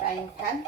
frying pan.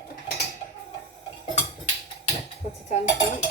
Put it on heat.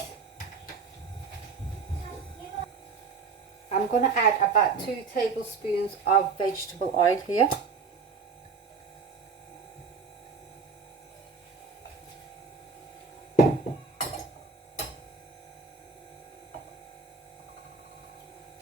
I'm going to add about 2 tablespoons of vegetable oil here.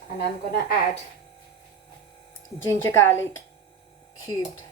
And I'm going to add ginger garlic cubed.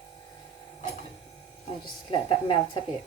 And just let that melt a bit.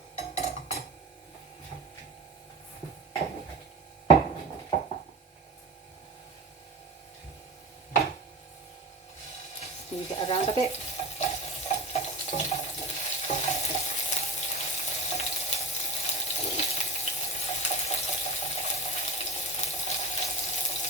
Move it around a bit.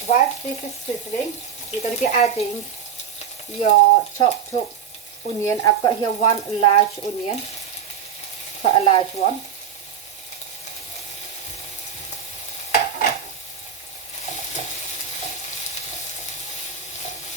Whilst this is sizzling, you're going to be adding your chopped up onion. I've got here 1 large onion, quite a large one.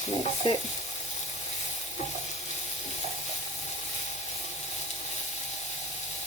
Mix it.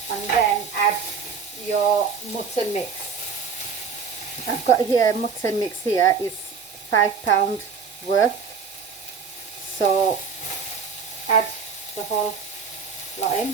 And then add your mutton mix. I've got here mutton mix here is £5 worth. So add the whole lot in.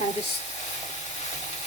And just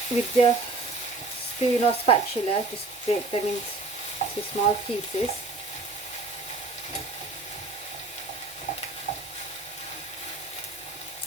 with the spoon or spatula, just break them into small pieces.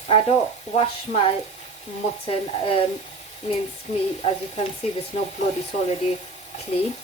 I don't wash my mutton mince meat. As you can see, there's no blood, it's already clean.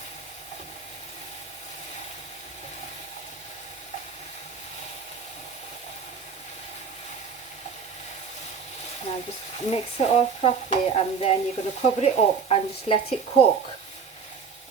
Now just mix it all properly, and then you're going to cover it up and just let it cook.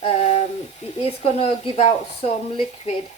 It is going to give out some liquid.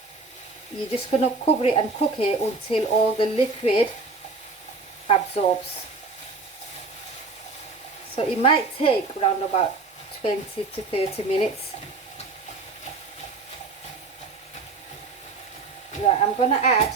You're just going to cover it and cook it until all the liquid absorbs. So it might take around about 20 to 30 minutes. Right, I'm going to add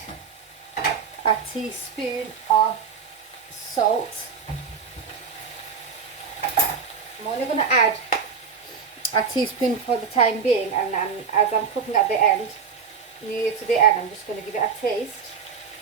a teaspoon of salt. I'm only going to add a teaspoon for the time being, and as I'm cooking at the end, near to the end, I'm just going to give it a taste.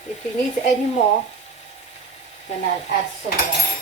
If it needs any more, then I'll add some more.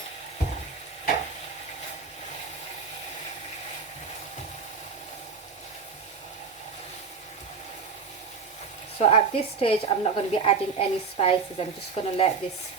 So at this stage, I'm not going to be adding any spices. I'm just going to let this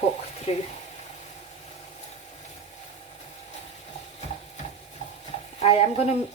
cook through. I am going to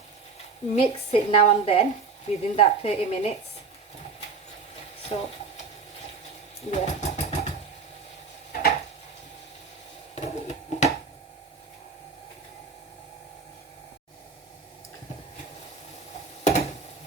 mix it now and then within that 30 minutes. So, yeah.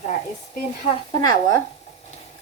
Right, it's been half an hour.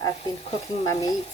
I've been cooking my meat.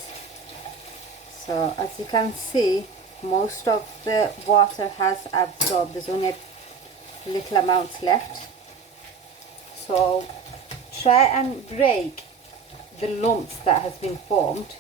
So as you can see, most of the water has absorbed. There's only a little amount left. So try and break the lumps that has been formed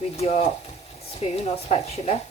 with your spoon or spatula,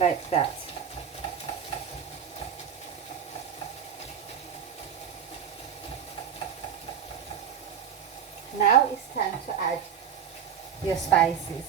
like that. Now it's time to add your spices.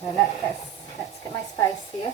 So let's get my spice here.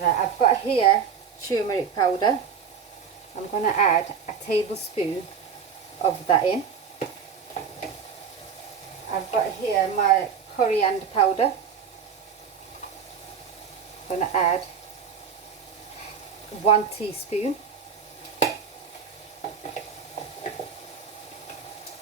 Right, I've got here turmeric powder. I'm going to add a tablespoon of that in. I've got here my coriander powder. I'm going to add 1 teaspoon.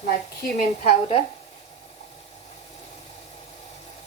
My cumin powder,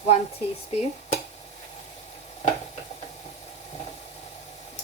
1 teaspoon.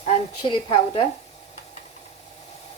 And chilli powder,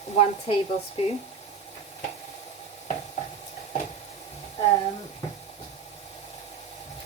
1 tablespoon.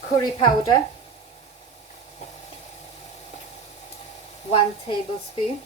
Curry powder, 1 tablespoon.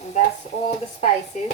And that's all the spices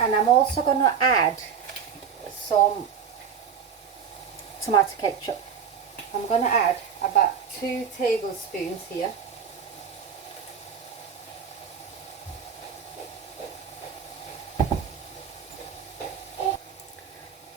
And I'm also going to add some tomato ketchup. I'm going to add about 2 tablespoons here.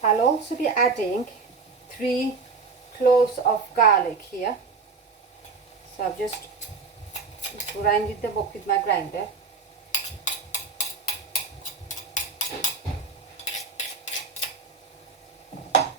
I'll also be adding 3 cloves of garlic here. So I've just grinded them up with my grinder.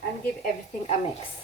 And give everything a mix.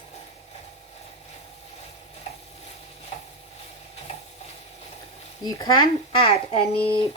You can add any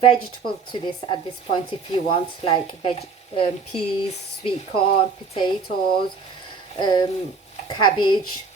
vegetable to this at this point if you want, like peas, sweet corn, potatoes, cabbage.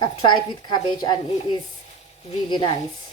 I've tried with cabbage and it is really nice,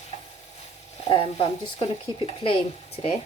but I'm just going to keep it plain today.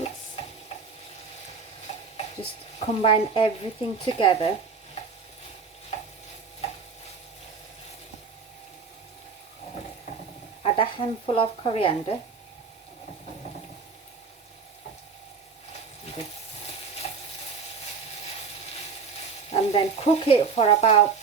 Oops. Just combine everything together. Add a handful of coriander. And then cook it for about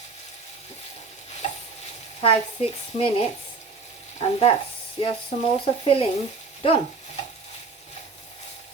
5-6 minutes, and that's your samosa filling done.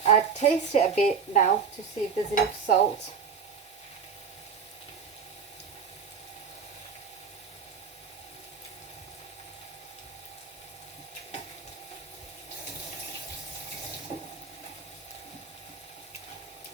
I'd taste it a bit now to see if there's enough salt.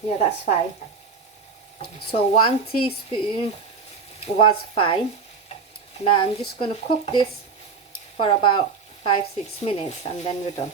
Yeah, that's fine. So 1 teaspoon was fine. Now I'm just going to cook this for about 5-6 minutes and then we're done.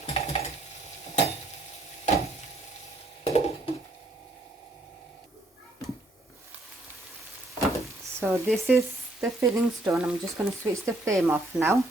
So this is the fillings done. I'm just going to switch the flame off now.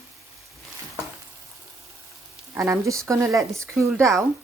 And I'm just going to let this cool down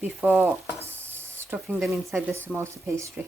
before stuffing them inside the samosa pastry.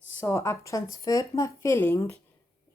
So I've transferred my filling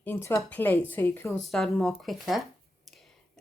into a plate so it cools down more quicker.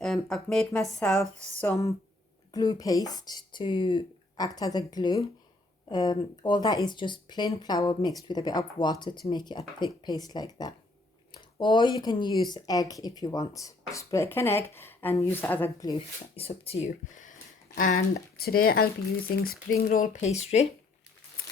I've made myself some glue paste to act as a glue. All that is just plain flour mixed with a bit of water to make it a thick paste like that. Or you can use egg if you want. Just break an egg and use it as a glue. It's up to you. And today I'll be using spring roll pastry.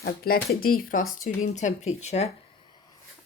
I've let it defrost to room temperature,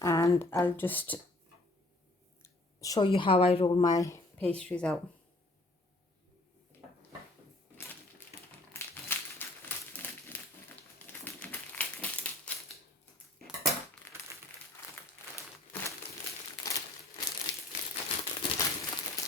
and I'll just show you how I roll my pastries out.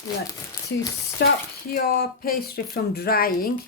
Right. To stop your pastry from drying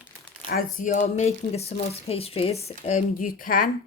as you're making the samosa pastries, you can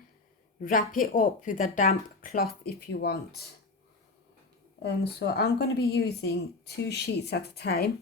wrap it up with a damp cloth if you want. So I'm going to be using 2 sheets at a time.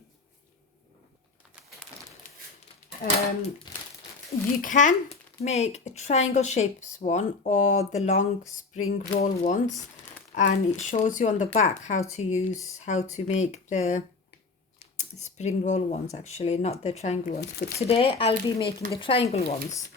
You can make a triangle shaped one or the long spring roll ones, and it shows you on the back how to make the spring roll ones, actually not the triangle ones, but today I'll be making the triangle ones.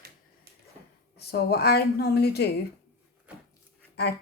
So what I normally do, I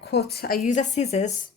use a scissors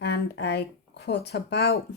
and I cut about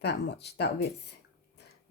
that much, that width.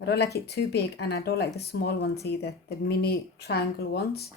I don't like it too big, and I don't like the small ones either, the mini triangle ones.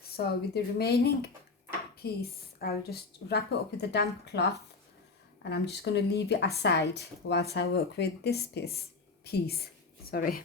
So with the remaining piece, I'll just wrap it up with a damp cloth, and I'm just going to leave it aside whilst I work with this piece. Sorry.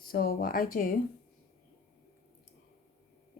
So what I do,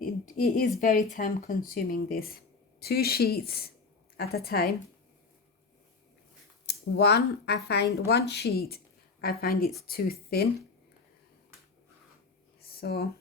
it is very time consuming, this. 2 sheets at a time. One sheet, I find it's too thin. So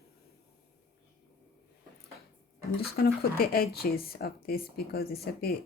I'm just going to cut the edges of this because it's a bit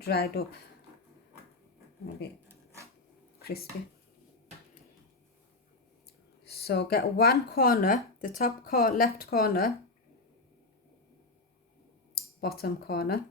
dried up and a bit crispy. So get one corner, the top left corner, bottom corner,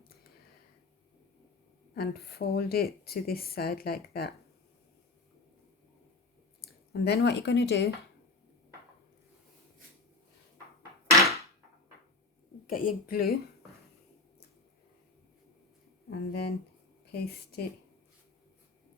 and fold it to this side like that. And then what you're going to do, get your glue and then paste it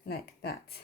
like that.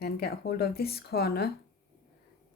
Then get a hold of this corner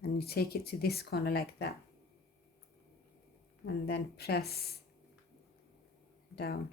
and you take it to this corner like that, and then press down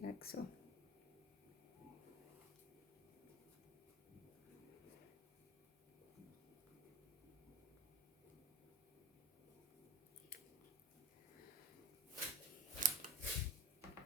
like so.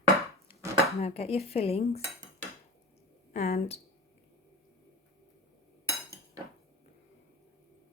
Now get your fillings and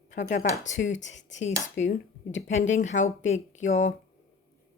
probably about 2 teaspoons, depending how big your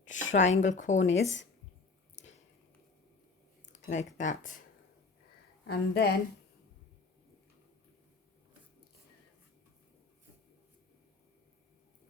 triangle cone is, like that. And then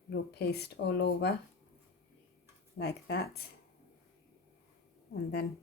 rub paste all over like that, and then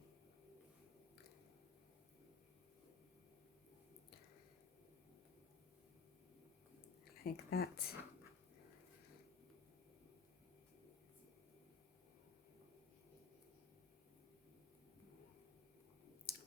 like that.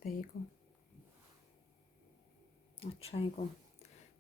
There you go. A triangle.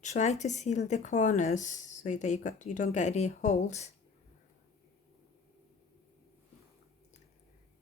Try to seal the corners so that you don't get any holes.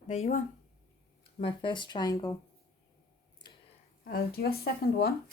There you are, my first triangle. I'll do a second one.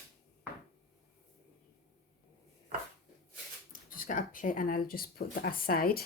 Just got a plate and I'll just put that aside.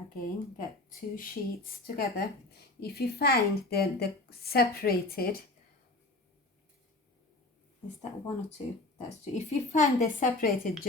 Again, get 2 sheets together. If you find they're separated, is that 1 or 2? That's 2. If you find they're separated,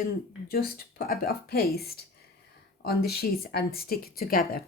just put a bit of paste on the sheets and stick it together.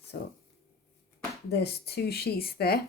So there's 2 sheets there.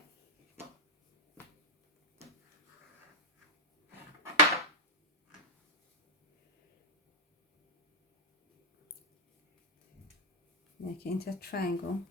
Make it into a triangle.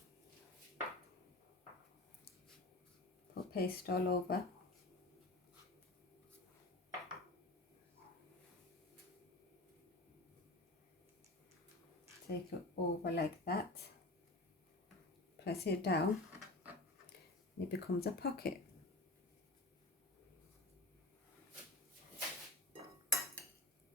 Put paste all over. Take it over like that. Press it down. It becomes a pocket.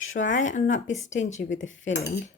Try and not be stingy with the filling,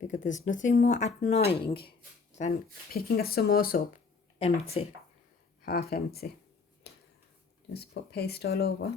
because there's nothing more annoying than picking a samosa up empty, half empty. Just put paste all over.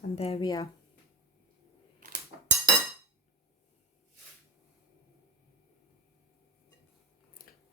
And there we are.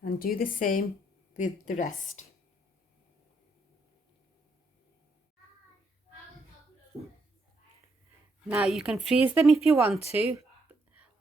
And do the same with the rest. Now you can freeze them if you want to,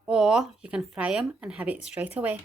or you can fry them and have it straight away.